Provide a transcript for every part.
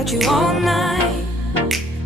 about you all night.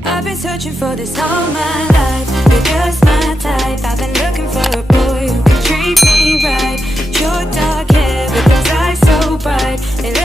I've been searching for this all my life. You're just my type. I've been looking for a boy who can treat me right. Short dark hair with those eyes so bright. They